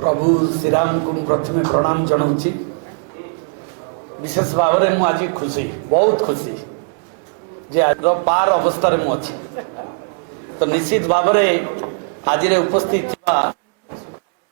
प्रभु श्रीराम को प्रथम प्रणाम जनाऊँगी। विशेष भाव में मुझे आज खुशी बहुत खुशी जे आज पार अवस्था मुझे तो निश्चित भाव में आज उपस्थित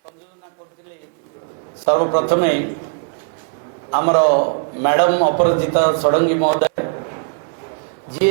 संयोजना करते सर्वप्रथम आमर मैडम अपराजिता षडंगी महोदय जी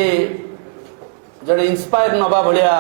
जड़े इंस्पायर नवा भाया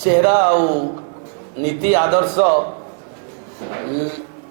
चेहरा नीति आदर्श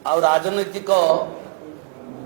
आ राजनैतिक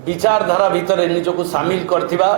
विचारधारा भितर निजक सामिल करथिबा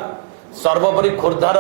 सर्वोपरि खोर्धार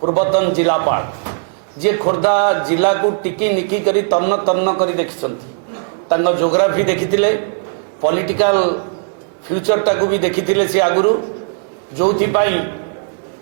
पूर्वतन जिलापाल जे खोर्धा जिला को टिकी निकी करी तन्न तन्न करी देखिसंती जोग्राफी देखिथिले पॉलिटिकल फ्यूचर टाकू भी देखिथिले से आगुरु जोथि पाई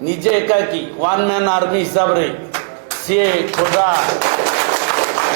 निजे एकाकी वन मैन आर्मी हिसाब रे सी खोर्धा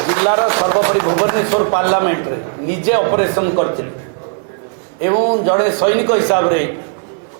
जिलार सर्वोपरि भुवनेश्वर पार्लियामेंट रे निजे ऑपरेशन करथिले एवं जड़े सैनिक हिसाब रे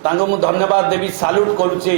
तांको मु धन्यवाद देवी साल्यूट करुचे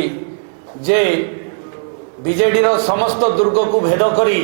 जे बीजेडी रो समस्त दुर्ग को भेद करी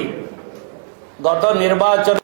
गत निर्वाचन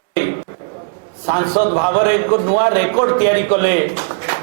सांसद भाव रे एक नुआ रेकॉर्ड तैयारी कले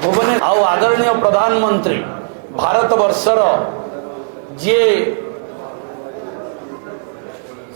भुवनेश्वर आउ आदरणीय प्रधानमंत्री भारत वर्षर जे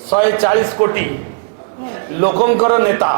140 कोटी लोकंकर नेता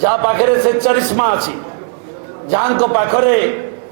जहाँ पाखे से चरिश्मा अच्छी जहाँ पाखरे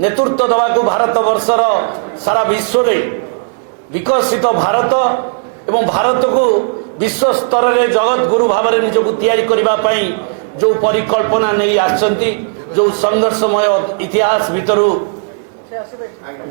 नेतृत्व दवा को भारत वर्षर सारा विश्व रे विकसित भारत एवं भारत को विश्व स्तर रे जगत गुरु भाव में निजक तैयारी करने जो परिकल्पना नहीं आसंती जो संघर्षमय इतिहास भितर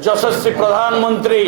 यशस्वी प्रधानमंत्री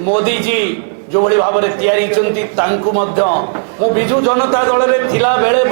मोदी जी जो भली भाव में तैयारी मु विजु जनता दल रे थिला बेले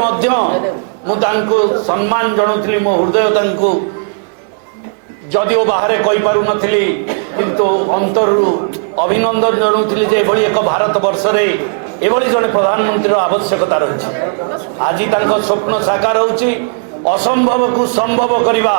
सम्मान जनाऊली मो हृदय जदिओ बाहर कही पारु नथिली किंतु अंतरु अभिनंदन जनाऊली जे एभली एक भारत वर्ष रे एभली जने प्रधानमंत्री आवश्यकता रही आज स्वप्न साकार होची असंभव को संभव करवा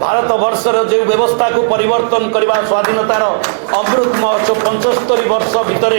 भारत वर्षर जो व्यवस्था को परिवर्तन करवा स्वाधीनतार अमृत महोत्सव 75 वर्ष भितर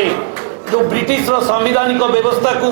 जो ब्रिटिश संवैधानिक व्यवस्था को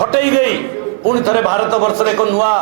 हटई दे पुणी थे भारत वर्ष एक नुआ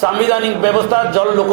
संवैधानिक व्यवस्था जल लोक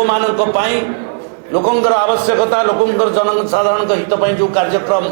लोकंर आवश्यकता लोकंर जनसाधारण हित जो कार्यक्रम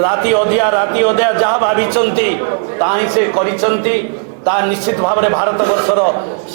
राति अधिया जहाँ भावी से करिसंती ता निश्चित भाव में भारत वर्षर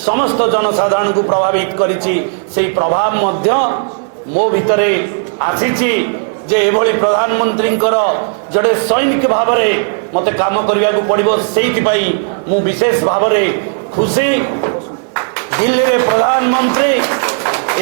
समस्त जनसाधारण को प्रभावित करिछि से प्रभाव मध्य मो भितरे आसीछि जे एभली प्रधानमंत्री जड़े सैनिक भाव में मते काम करने को पड़ो से मु विशेष भाव में खुशी दिल्ली रे प्रधानमंत्री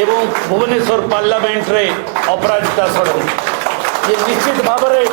एवं भुवनेश्वर पार्लियामेंट रे अपराजिता षडंगी ये निश्चित भाव में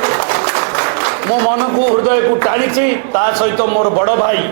मो मन को हृदय को टाणी सहित मोर बड़ भाई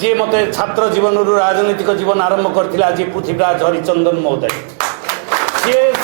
जी मते छात्र जीवन राजनीतिक जीवन आरंभ करथिला आज पृथ्वीराज हरिचंदन महोदय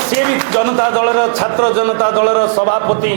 सी भी जनता दलर छात्र जनता दलर सभापति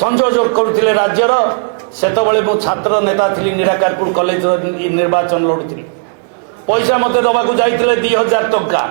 संयोजक करुथिले राज्यर सेतबळे मो छात्र नेता थिली निराकारपुर कॉलेज निर्वाचन लड़ुथिली पैसा मते दबा को जाइथिले 2000 टंका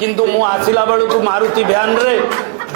किंतु मु आसिला बेलू को मारुति भ्यान रे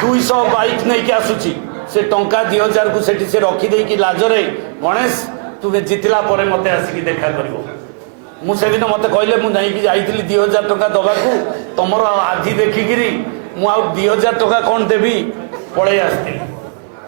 200 बाइक नहीं के आसुची से टंका 2000 को सेठी से रखी दे कि लाजरे गणेश तुमे जितला परे मते आसिकी देखा करिवो मुझे मत कहले मुझे जाइली 2000 टंका दबाकू तुम आधि देखिकी मुझे 2000 टंका कौन देवी पलि आसती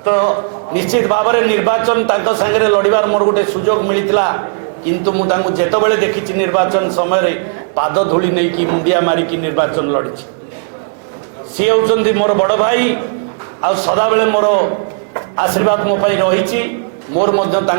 तो निश्चित भाव में निर्वाचन सांगे लड़ार मोर गोटे सुजोग मिलता किंतु मुझे जितेबाला देखी निर्वाचन समय पाद धूली नहीं कि मुंडिया मारिकी निर्वाचन लड़ी सी होती मोर बड़ भाई आ सदा बेले मोर आशीर्वाद मो रही मोर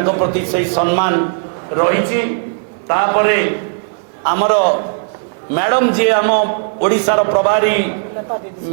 प्रति से सम्मान रही तापरे आमर मैडम जी आम ओडिशार प्रभारी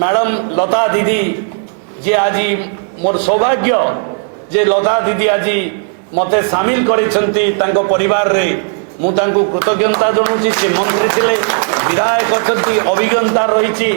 मैडम लता दीदी जे आज मोर सौभाग्य जे लता दीदी आज मते सामिल करिसंती तांको परिवार रे मु तांको कृतज्ञता जनाऊँ से मंत्री थिले विधायक अच्छी अभिज्ञता रही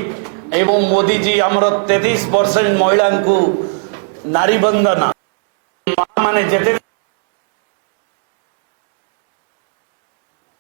एवं मोदी जी आमर 33% महिला को नारी बंदना माने जेते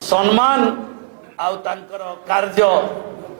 सम्मान आउ तांकर कार्य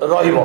रहिबो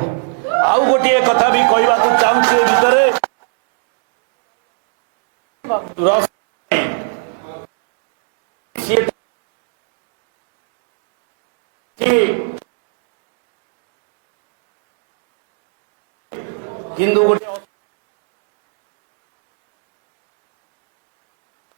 आउ गोटे कथा भी कहवा चाहूँ भितर सी किंतु गोटे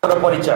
परिचय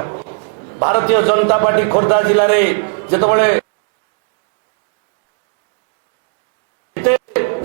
भारतीय जनता पार्टी खोर्धा जिले में जितेबाला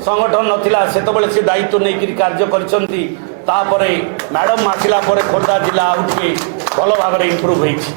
संगठन नथिला सेतबेले से दायित्व नहीं कार्य करछंती तापरे मैडम आसिला परे खोर्धा जिला आउटे भल भाव में इम्प्रूव होईछि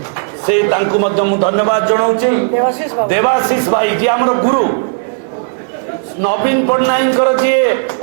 से तांकु मध्य मु धन्यवाद जणाउछि देवाशीष भाई जी हमर गुरु नवीन पट्टनायक जी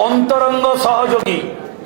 अंतरंग सहयोगी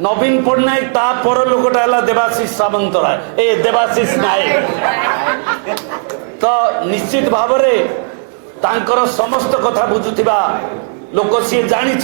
नवीन पट्टनायक ता पर लोकटा हला देवाशीष सामंतराय ए देवाशीष नायक तो निश्चित भाव में तांकर समस्त कथा बुझुथिबा लोक सी जानी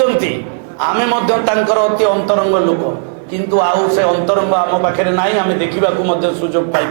आमे मध्य तांकर अति अंतरंग लोक किंतु आउ से अंतरंग आम पाखे नाई आमे देखा सुजोग पाई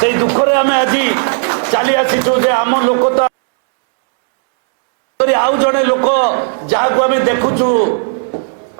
से दुख रे आमे आज चली आसीचु जे आम लोक तो आउ जड़े लोक जहाँ को आमे देखुचु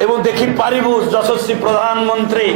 एवं देखि पारिबु यशस्वी प्रधानमंत्री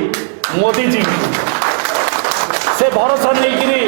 मोदी जी से भरोसा नहीं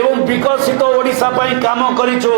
एवं विकसित ओडिशा पाई काम करिचु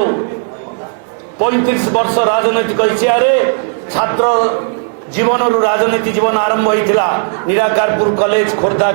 35 वर्ष राजनैतिक इतिहारे छात्र जीवन रु राजनीति जीवन आरंभ होइथिला निराकारपुर कॉलेज खोर्धा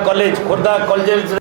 कॉलेज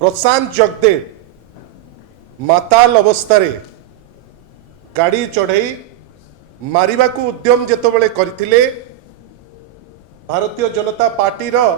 प्रशांत जगदेव माताल अवस्था गाड़ी चढ़ई मारिबा को उद्यम जेतबेले करथिले भारतीय जनता पार्टी रो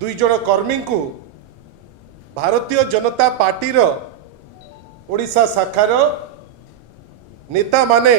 दुई जण कर्मी को भारतीय जनता पार्टी रो ओडिशा शाखार नेता माने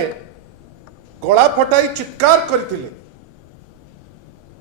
गला फटाई चित्कार करथिले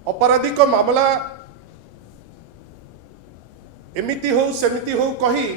अपराधिक मामला एमिति हो सेमिति हो कही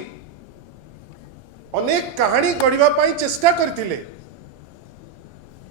अनेक कहानी गढ़िबा पाई चेष्टा करथिले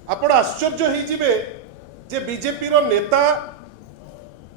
आपण आश्चर्य होई जिवे जे बीजेपी रो नेता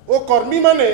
ओ कर्मी माने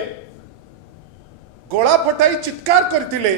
गला फटाई चित्कार करथिले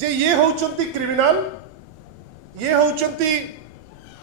जे ये होउचंती क्रिमिनल ये होउचंती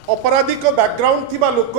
अपराधिक बैकग्राउंड थिबा लोक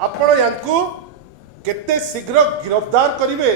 आपण यांकु केते शीघ्र गिरफ्तार करिवे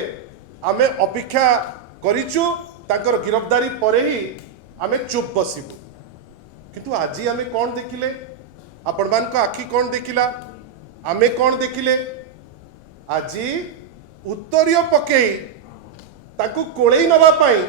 आमे अपेक्षा करिचु तांकर गिरफ्तारी परे ही आमे चुप बसिबु किंतु आजी आमे कोन देखिले आपण मान को आखि कोन देखिला आमे कोन देखिले आजी उत्तरीय पकेई तांकु कोळेई नबा पाई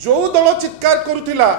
जो दल चित्कार करुथिला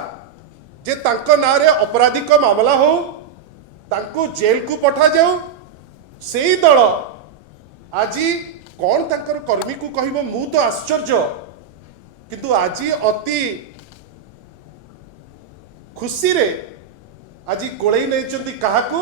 जे तांको नारे अपराधिक मामला हो तांको जेल को पठा जाऊ सेही दल आजी कौन तांकर कर्मी को कहबो मु तो आश्चर्य किंतु आजी अति खुशी रे आजी कोळई नैचंती काहाकू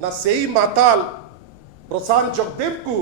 ना सेही माताल प्रशांत जगदेव को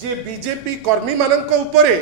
जे बीजेपी कर्मी मानक उपरे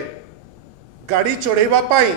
गाड़ी चढ़ेबा पाई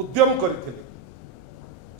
उद्यम करथिले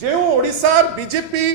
जे ओडिशा बीजेपी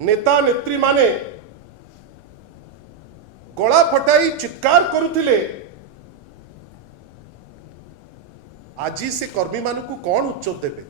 नेता नेत्री माने गला फटाई चित्कार करुथिले आजी से कर्मी मानकु कौन उत्तर देबे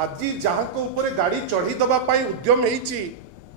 आज जहाँ को ऊपर गाड़ी चढ़ी दबा पाई उद्यम होईची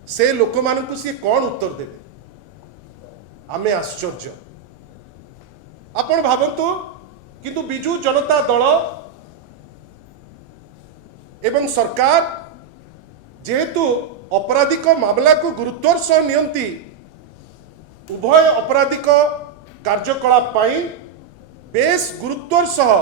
से लोक मानकु से कौन उत्तर देबे आमे आश्चर्य आपण भावंतु किंतु बिजू जनता दल एवं सरकार जेहेतु अपराधिक मामला को गुरुत्वर सह नियंती उभय अपराधिक कार्यकलाप पाई बेस गुरुत्वर सह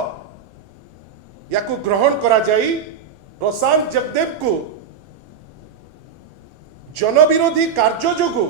याकु ग्रहण करा जाई प्रशांत जगदेव को जनविरोधी कार्य जोगु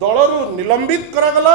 दलरु निलंबित करागला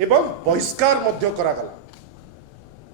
एवं बहिष्कार मध्य करागला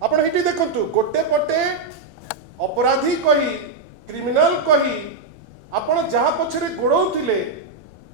आपण हेटी देखंतु गोटे पटे अपराधी कही क्रिमिनल कही आपण जहाँ पछरे गोड़ौथिले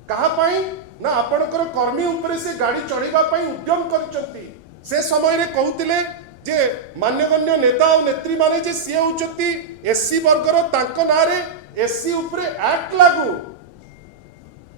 कहा पाई ना आपणकर कर्मी उपरे से गाड़ी चढ़ेबा पाई उद्यम करचंती से समय रे कहउतिले जे मान्यगण्य नेता और नेत्री माने जे सी होचंती एससी वर्गर तांको नारे एससी उपरे एक्ट लागू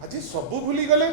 आज सबु भूली गले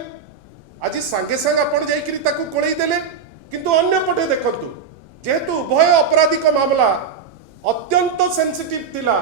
आज सांगे सांग आपण जाइकरी ताकू कोळई देले किंतु अन्य पटे देखंतु जेहेतु उभय अपराधिक मामला अत्यंत सेंसिटिव थिला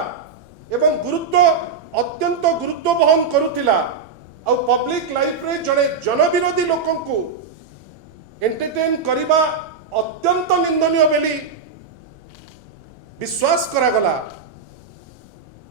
एवं गुरुत्व अत्यंत गुरुत्व बहन करुथिला आ पब्लिक लाइफ रे जड़े जनविरोधी लोकन को एंटरटेन करिबा अत्यंत निंदनीय बेली विश्वास करागला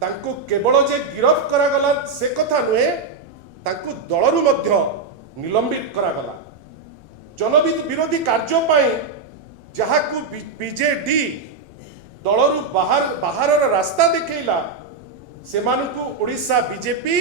तांको केवल जे गिरफ करागला से कथा नुहे तांको दलरु मध्य निलंबित करागला जनविद विरोधी कार्य पाई जहाकू बीजेडी दलरु बाहर रास्ता देखैला सेमानकू ओडिशा बीजेपी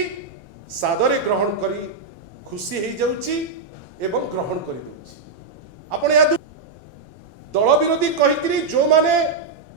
सादरे ग्रहण करी खुशी हो जाउची एवं ग्रहण करी दउची आपण या दल विरोधी कहिकरी जो माने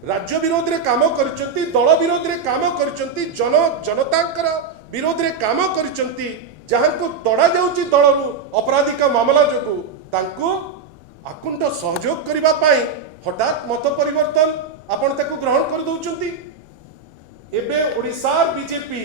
राज्य विरोध रे काम करचंती दल विरोध रे काम करचंती जनतांकर विरोध रे काम करचंती जहांको तड़ा जाउची दलरु अपराधिक मामला जोगु तांको आकुंठ सहयोग करिबा पाई हठात मत परिवर्तन आपण ताको ग्रहण कर दउचंती एबे ओडिशा बीजेपी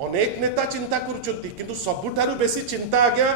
अनेक नेता चिंता करुचंती किंतु सबुठारु बेसी चिंता आज्ञा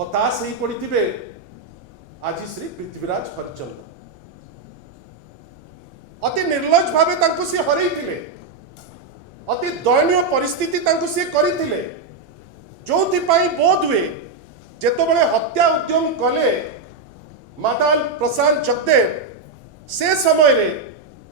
हताश ही पड़िथिबे आज श्री पृथ्वीराज हरिचंद्र अति निर्लज भावे तांको से हरैथिले अति दयनीय परिस्थिति तांको से करिथिले जोथि पाई बोध हुए जेतबेले हत्या उद्यम कले माताल प्रशांत जगदेव से समय रे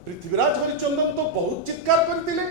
पृथ्वीराज हरिचंदन तो बहुत चित्कार करथिले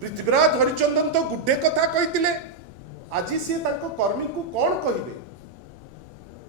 पृथ्वीराज हरिचंदन तो गुड्डे कथा कहिथिले आज सी तांको कर्मी को कौन कहिबे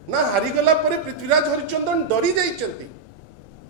ना हारिगला परे पृथ्वीराज हरिचंदन डरी जाइचंती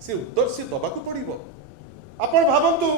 से उत्तर से दबाकू पड़िबो आपण भाबंतु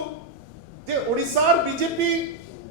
जे ओडिशा बीजेपी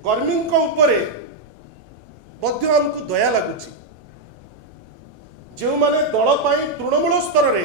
कर्मी को ऊपरे मध्य हमको दया लागुची जो माने दल पाई तृणमूल स्तर रे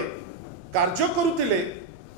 कार्य करुतिले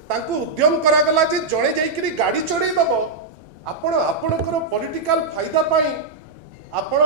तांको उद्यम करागला जे जणे जाइकरी गाड़ी चढ़े दबो आपणकर पॉलिटिकल फायदा पाई आपण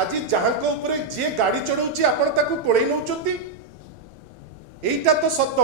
आज जहां ऊपर जे गाड़ी चढ़ाऊँ आपण ताकू कोड़े नौचंती एटा तो सत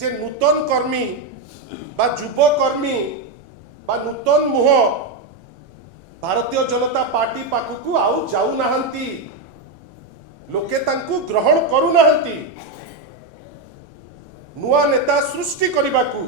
जे नूतन कर्मी बा युव कर्मी बा नूतन मुह भारतीय जनता पार्टी पाखकू आउ जाऊ नाहंती लोके तांकू ग्रहण करू नाहंती नुआ नेता सृष्टि करबाकू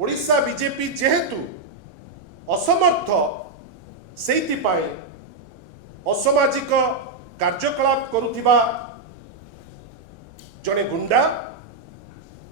ओडिशा बीजेपी जेहेतु असमर्थ सेइथि पाई असामाजिक कार्यकलाप करुथिबा जने गुंडा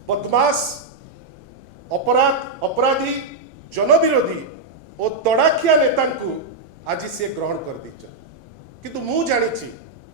बदमाश अपराधी जनविरोधी और तड़ाखिया नेतांकू आज से ग्रहण कर दी किंतु मु जानी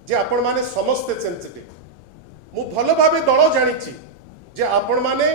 जे आपण माने समस्ते सेंसिटिव मु भल भावे दल जानी जे आपण माने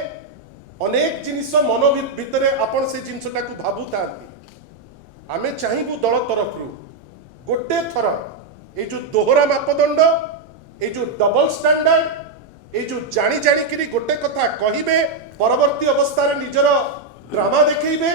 अनेक जिनिस मन भितर आपण से जिनसटा को भाबु थांती आमे चाहिबु दल तरफ गोटे थर ए जो दोहरा मापदंड ए जो डबल स्टैंडर्ड ए जो जानी जानी किरी गोटे कथा कहिबे परवर्ती अवस्था रे निजर ड्रामा देखैबे